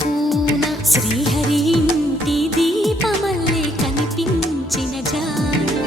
పూన శ్రీహరి ఇంటి దీపమల్లే కనిపించిన జాడు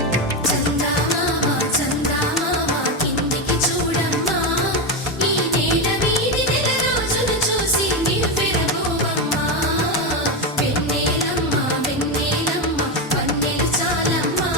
చందమామ చందమామ కిందికి చూడమ్మా ఈ నేల వీధి నెల రోజులు చూసి నివ్వెరబోవమ్మా వెన్నెలమ్మ వెన్నెలమ్మ వన్నెలు చాలమ్మా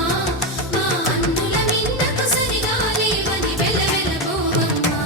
మా అందుల మిన్నకు సరిగా లేవని వెలవెలబోవమ్మా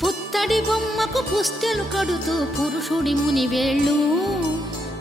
పుత్తడి బొమ్మకు పుస్తెలు కడుతూ పురుషుడి ముని వేళ్ళు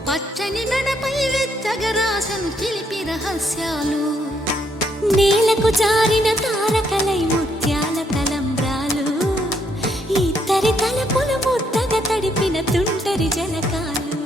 పచ్చని మెడపై వెచ్చగరాసను చిలిపి రహస్యాలు నేలకు జారిన తారకలై ముత్యాల తలంబ్రాలు ఇద్దరి తలపులు ముద్దగా తడిపిన తుంటరి జలకాలు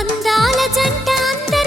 అందాల జంట అందరి